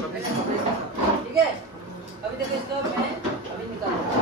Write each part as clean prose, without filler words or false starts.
ठीक है, अभी देखो इसको मैं अभी निकालूंगा।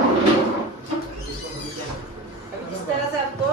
अभी इस तरह से आपको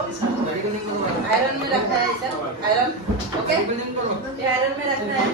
आयरन में रखना है सर, आयरन, ओके, ये आयरन में रखना है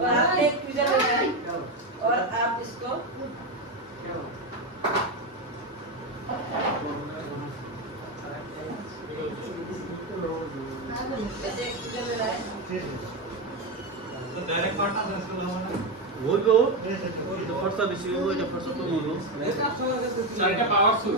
और आपने एक ट्विजर लेना है और आप इसको ऐसे एक ट्विजर लेना है। डायरेक्ट पार्टनर से इसको लगाना वो जो फर्स्ट विषय वो जो फर्स्ट तो बोलो चारटा पावर सुट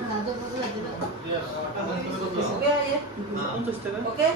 हो गया ये, कौन तो स्टेप है ओके,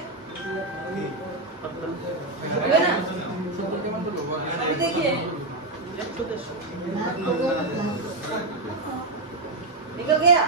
हो गया ना? अभी देखिए निकल गया।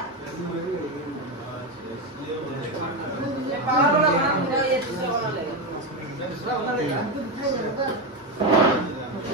पावर वाला बना दूंगा, ये दूसरा बना लेगा।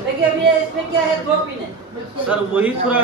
देखिए अभी इसमें क्या है, 2 पिन है सर, वही थोड़ा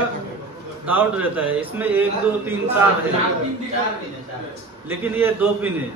डाउट रहता है इसमें। 1 2 3 4 है, लेकिन ये 2 पिन है।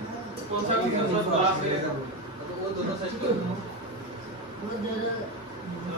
कौन सा पिन है सर? क्लास है वो दोनों साइड को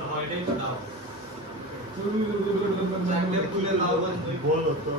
हां इधर को डाउन चैंबर खुले लावन बोल होता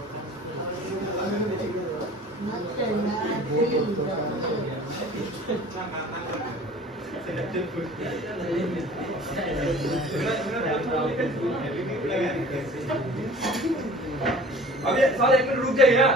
अब ये सर 1 मिनट रुक जाइए ना।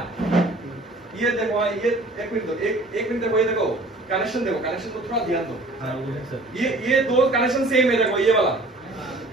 ये देखो, ये 1 मिनट दो, एक मिनट देखो, ये देखो कनेक्शन, देखो कनेक्शन को थोड़ा ध्यान दो। ये 2 कनेक्शन सेम है, देखो ये वाला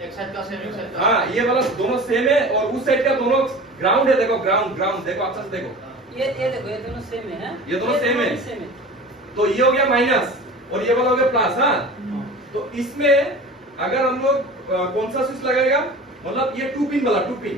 एक साइड का सेम, एक साइड का हाँ, ये वाला दोनों सेम है और उस साइड का दोनों ग्राउंड है। देखो ग्राउंड देखो अच्छा से देखो, ये देखो ये दोनों सेम है, ये दोनों सेम है। तो ये हो गया माइनस और ये वाला हो गया प्लस। हाँ, तो इसमें अगर हम लोग कौन सा स्विच लगाएगा, मतलब ये 2 पिन वाला 2 पिन,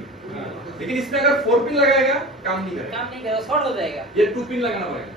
लेकिन इसमें अगर 4 पिन लगाएगा काम नहीं करेगा, शॉर्ट हो जाएगा। ये 2 पिन लगाना पड़ेगा।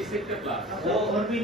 इस साइड का प्लस वो और पिन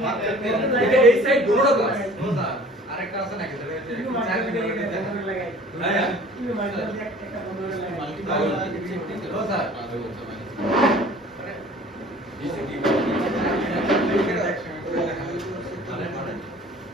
देखिए, इस साइड दोनों का प्लस আরেকটা আছে নাকি স্যার?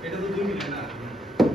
এটা তো 2 মিনিট না,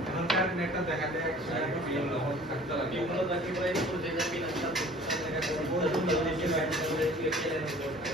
এখন কার নেটটা দেখাতে একসাথে পিন লহন থাকতে লাগে। পিনগুলো বাকি প্রায় পুরো যে পিন আছে তার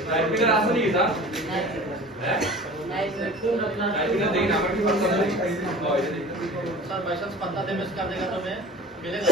সাইড পিনের আছে নাকি স্যার? হ্যাঁ सर बाई चांस 15 एमएस कर देगा तो मैं मिलेगा।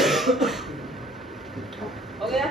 हो गया।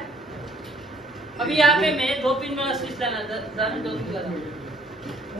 अभी यहाँ पे मैं 2 पिन वाला स्विच लाना था, 2 पिन लगा।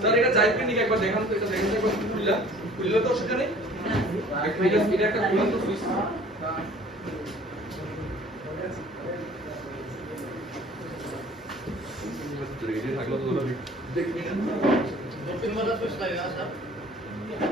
স্যার এটা জাইড পিন নিয়ে একবার দেখান তো, এটা দেখেন তো একবার খুললে তো সেটা নেই, এটা একটা খুললে তো সুইচ रेडी থাকলো তো ওটা দেখবি না। 2 पिन वाला स्विच लगेगा सर,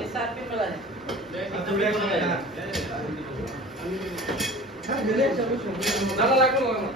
ये 7 पिन वाला है। না না লাগলো না,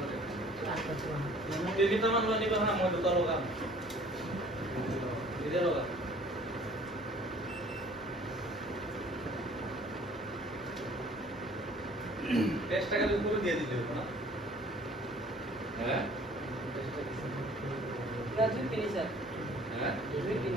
टीवी तो मान लो नहीं पर हां मैं दुकान होगा इधर होगा। टेस्ट का ऊपर দিয়ে দিতে হবে না? হ্যাঁ राजू पिन सर, হ্যাঁ 2 पिन।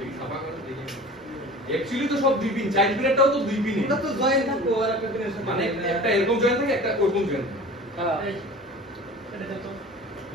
এই সাফা করে দেখি, অ্যাকচুয়ালি তো সব 2 পিন, চাইল্ড পিনটাও তো 2 পিন, এটা তো জয়েন্ট থাকবে আর একটা পিনের সাথে, মানে একটা এরকম জয়েন্ট থাকে, একটা ওরকম জয়েন্ট থাকে। हां এটা তো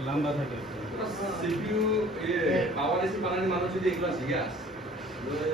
লম্বা থাকে। সিপিইউ এ পাওয়ার এসি বানানি মানুষ যদি এগুলা শিখে আস,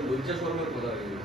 লজ্জা শরমের কথা হয়ে যাবে।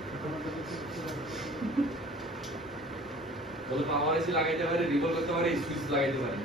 বলে পাওয়ার এসি লাগাইতে পারে, রিভলভ করতে পারে, সুইচ লাগাইতে পারে।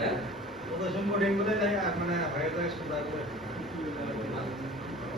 হ্যাঁ প্রদর্শন কোডিং বলে যায় মানে ভাইয়ের কাছে সুন্দর করে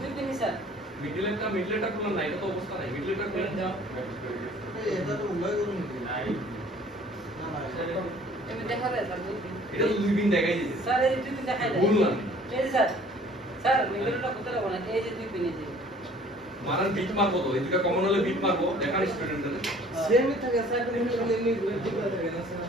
2 पिन सर। মিডলেটটা খুললাম না, এটা তো অবস্থা নাই, মিডলেটটা খুলে দাও। এটা তো উল্লাই করুন নাই না না ये देखा रहे सर 2 पिन। এটা তো 2 পিন দেখাই দিয়েছে सर ये 2 पिन दिखाई दे। বললাম ये सर, सर मिडलটা কোথায় লাগবে না, এই যে 2 पिन আছে। মারার বিট মারবো তো, এই দুটো কমন হলে বিট মারবো, দেখান স্টুডেন্টদের। সেমই থাকে স্যার, কিন্তু এমনি ঘুরে ঠিক থাকে না স্যার,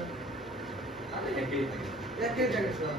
আরে একই থাকে। একই থাকে স্যার।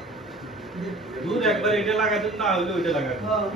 दूर একবার এটা লাগাতে না হলে ওইটা লাগাতে। হ্যাঁ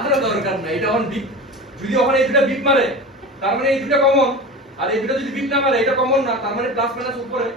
আরে দরকার নাই, এটা এখন বিট যদি ওখানে এই দুটো বিট মারে তার মানে এই দুটো কমন, আর এই দুটো যদি বিট না মারে এটা কমন না, তার মানে প্লাস মাইনাস উপরে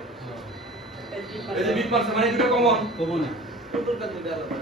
এই যে বিট মারছে মানে এই দুটো কমন। কমন টোটাল কাজ দিতে আলাদা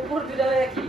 ऊपर भी डाला है कि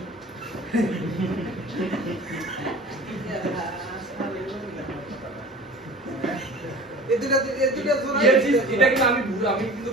ये चीज এটা কিন্তু আমি কিন্তু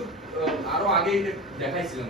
আরো আগে এটা দেখাইছিলাম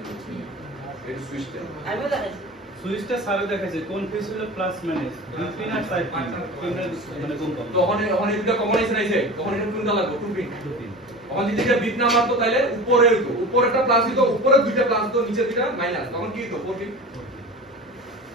এটা সুইচটা আমিও দেখাইছি সুইচটা সারে দেখাচ্ছে কোন ফেস হলো প্লাস মাইনাস দুই পিন আর সাইড পিন মানে কোন কোন তখন এই দুটো কম্বিনেশন আইছে তখন এটা কোনটা লাগবে টু পিন তখন যদি এটা বিট না মারতো তাহলে উপরে হইতো উপরেটা প্লাস হইতো উপরে দুইটা প্লাস হতো নিচে দুইটা মাইনাস তখন কি হইতো 4 পিন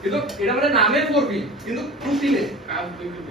কিন্তু এটা মানে নামে 4 পিন কিন্তু টু পিনে কাজ দুই পিন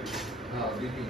হ্যাঁ দুই পিন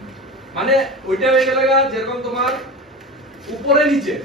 মানে ওইটা হয়ে গেল যেরকম তোমার উপরে নিচে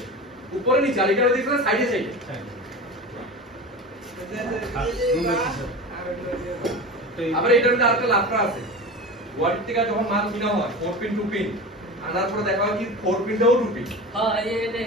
আর এটা দেখছো সাইডে সাইডে আবার এটার মধ্যে আরেকটা লাফটা আছে ওয়ার্ড থেকে যখন মাল কিনা হয় 4 পিন 2 পিন আনার পরে দেখা হয় কি 4 পিনটাও 2 পিন हां ये वैसे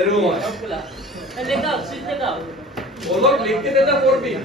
एरो है सबला लेगा स्विच लेगा वो लोग लिख के देता 4 पिन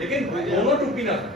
लेकिन दोनों 2 पिन आता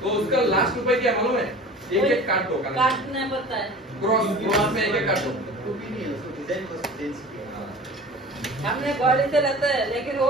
तो उसका लास्ट उपाय क्या मालूम है एक काट दो काटना पड़ता है क्रॉस में एक काट दो 2 पिन ही है उसको डिजाइन को चेंज किया हमने गाड़ी से लेता है लेकिन वो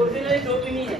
ओरिजिनली 2 पिन ही है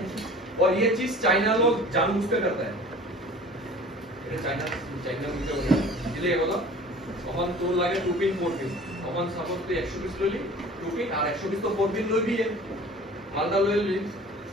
और ये चीज चाइना लोग जानबूझ के करता है ये चाइना मुझे इसलिए बोलो তখন তোর লাগে 2 পিন 4 পিন তখন সাপোজ তুই 120 লইলি 2 পিন আর 120 তো 4 পিন লইবি মালটা লইলি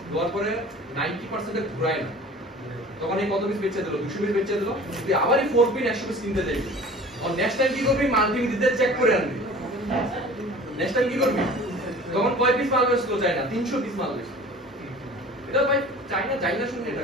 দেওয়ার পরে 90% এ ঘুরায় না তখন এই কত পিস বেচে দিল 200 পিস বেচে দিল তুই আবার এই 4 পিন 100 পিস কিনতে যাবি আর নেক্সট টাইম কি করবি মাল্টিমিটার চেক করে আনবি নেক্সট টাইম কি করবি তখন কয় পিস মাল বেচলো চাইনা 300 পিস মাল বেচলো এটা ভাই চাইনা শুনে এটা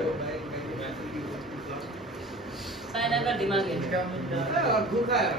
चाइना का दिमाग है भूखा है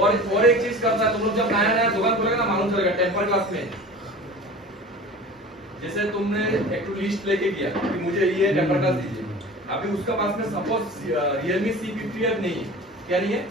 और एक चीज करता है तुम लोग जब नया दुकान खोलेगा ना मालूम चलेगा टेम्पर ग्लास में जैसे तुमने एक लिस्ट लेके गया कि मुझे ये टेम्पर ग्लास दीजिए अभी उसका पास में सपोज Realme C50 नहीं है क्या नहीं है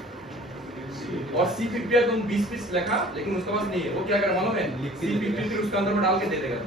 और C50 तुम 20 पीस लिखा लेकिन उसका पास नहीं है वो क्या कर मालूम है C50 फिर उसके अंदर में डाल के दे देगा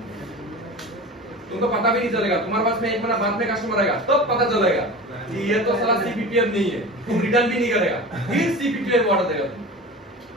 तुमको पता भी नहीं चलेगा तुम्हारे पास में एक महीना बाद में कस्टमर आएगा तब पता चलेगा कि ये तो साला C50 नहीं है तुम रिटर्न भी नहीं करेगा फिर C50 ऑर्डर देगा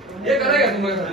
तुम ये करेगा तुम्हारे साथ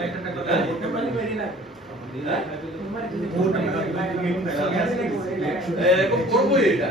করবো এটা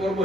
করবো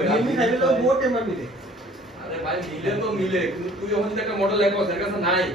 আরে ভাই মিলে তো মিলে কিন্তু তুই যখন একটা মডেল লেখো এর কাছে নাই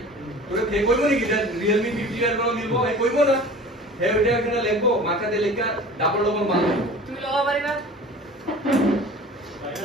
তোরে কে কইবো নাকি এটা Realme 50 এর কোনো মিলবো এই কইবো না হে ওটা এখানে লিখবো মাথা দিয়ে লেখা ডাবল মাল তুমি লগা পারিবা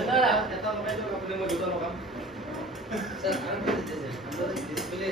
দাদা এটা লগাই দাও আপনি মই দুটো লগাম স্যার আর কি দিতেছে আমরা ডিসপ্লে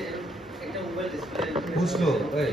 একটা মোবাইল ডিসপ্লে पूछ लो ओए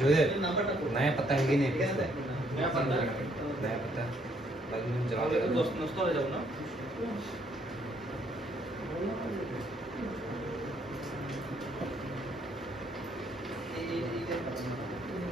जोएल नंबरটা नया पता है कि नहीं नया पता नया पता बाकी हम जवाब আমাদের দোস্ত নষ্ট হয়ে যাবে না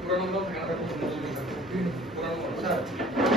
পুরো নম্বর ফেনা রাখো পুরো নম্বর স্যার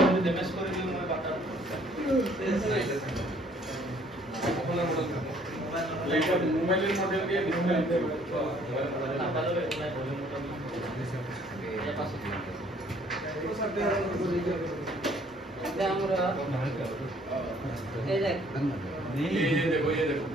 আমি ড্যামেজ করে দিই মই বাটা ওখানে মডেল থাকো মোবাইলের মডেল দিয়ে ডিসপ্লে আনতে হবে মোবাইল মডেল না ভালো হবে না ভলিউমটা ये पास আমরা এই देख ये देखो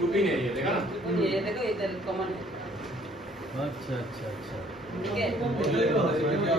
रूपी नहीं है ये देखा ना ये देखो इधर कॉमन है अच्छा अच्छा अच्छा ठीक है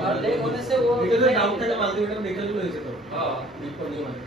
और देख होने से वो এটা তো ডাউনটা মাল্টিমিটার মেটাল হয়েছে তো হ্যাঁ বিপদ মানে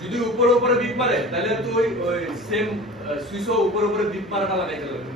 যদি উপরে উপরে বিপ মারে তাহলে তুই ওই সেম সুইচও উপরে উপরে বিপ মারাটা লাগাইতে লাগবে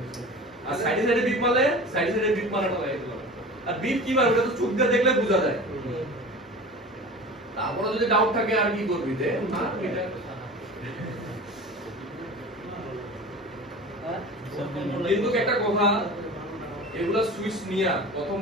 আর সাইডে সাইডে বিপ মারলে সাইডে সাইডে বিপ মারাটা লাগাইতে লাগবে আর বিপ কি মারবে ওটা তো চোখ দিয়ে দেখলে বোঝা যায় তারপরে যদি ডাউট থাকে আর কি করবি তে মার এটা কিন্তু একটা কথা এগুলা সুইচ নিয়া প্রথম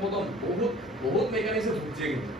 বহুত মেকানিজম বুঝছে কিন্তু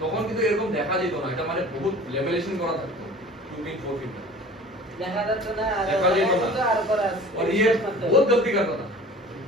তখন কিন্তু এরকম দেখা যেত না এটা মানে বহুত লেভেলেশন করা থাকতো 2 পিন 4 পিন দেখা যাচ্ছে না देखा जाए तो तो और करा और ये बहुत गलती करता था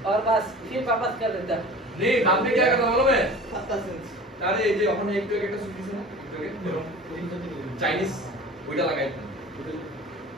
और बस फिर वापस कर देता नहीं बाद में क्या करता मालूम है पता सेंस अरे ये जो अपन एक একটা সুইচ আছে না চাইনিজ ওইটা লাগাই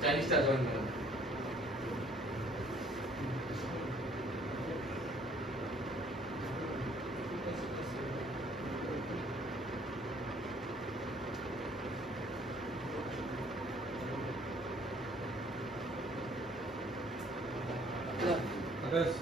চাইনিজটা জয়েন করা बस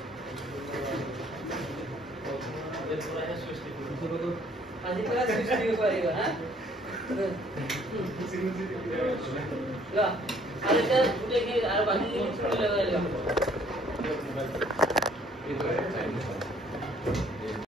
ये पूरा है स्विच आज इतना स्विच नहीं करेगा हां लो, आगे चल, छूटे के, बाकी के छूटे लगा लिया।